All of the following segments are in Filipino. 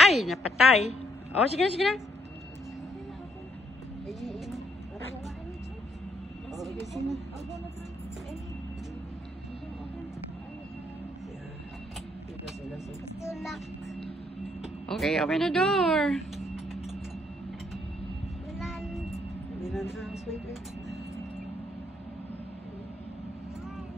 Ay, napatay. Oh, sige na, sige na. Okay, open the door.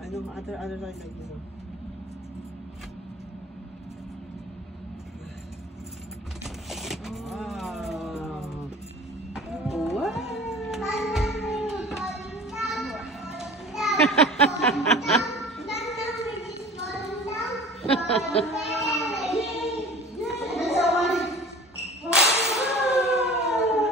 I know other side like this. Wow. Wow.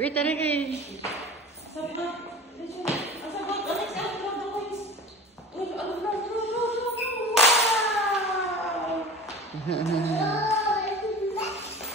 Wait, tara kayo.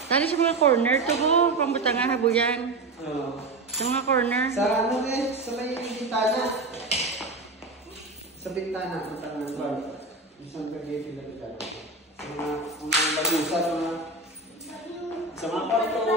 Tali sa mga corner to po, pambutanga habuyan. Sa mga corner. Sa ano eh, sa may bintana. Sa bintana, bintana ba? Isang kagaya lang ito. Sa mga bagusa, sa mga kwarto.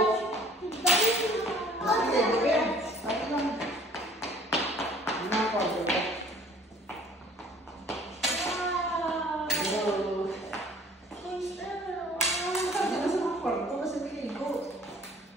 Sige, sige. Ano lang. Mga kwarto.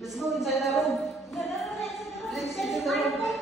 Let's go inside the room. Let's go inside the room.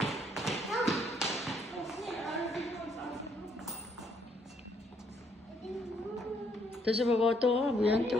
Ito sa baba to, habuyan to.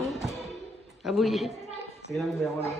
Habuyan. Sige lang, buyan ko lang.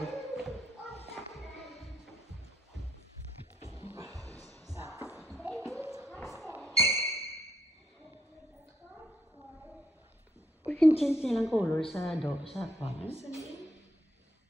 Uy, kinchit nilang color sa kwan.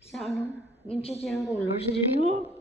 Sa ano? Kinchit nilang color sa dili mo.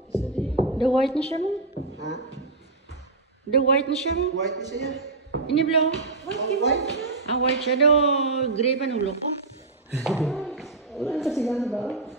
The white na siya mo. Ha? The white na siya mo. White na siya yan. Ini blue. White? Ah, white siya do. Gray pa nulo ko. Wala kasi gano'n ba?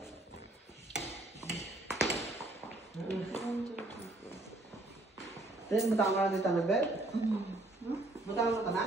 Then, matang ka na dito na bed? Matang ka na?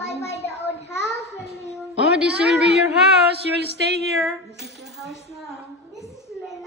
By the old house when you. Oh, this will be your house. You will stay here. This is your house now. This is my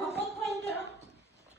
Oh, footprint there.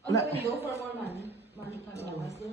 On the window for more money. Money coming out. Let's go.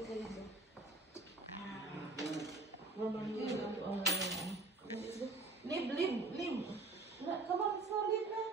Okay, let's go. More money. Let's go. Leave. Come on, let's go. Leave now.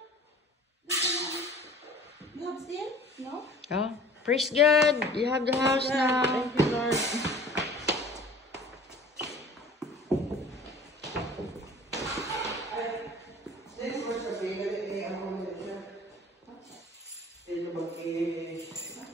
You have still? No? Oh, praise God. You have the house now. Thank you, Lord.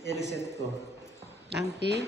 I-reset ko. Angki.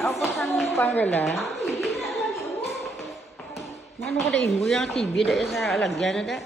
Ako sang panggala. Ano ko na imo yung TV da sa alagyan na da?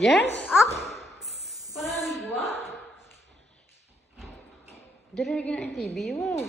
Yes? Dari lagi na yung TV mo.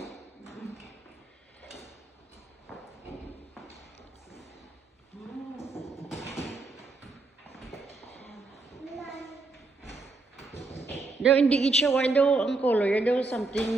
Daw hindi siya white daw ang color daw something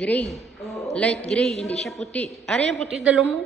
gray. Light gray, hindi siya puti. Ari ang puti dalo mo.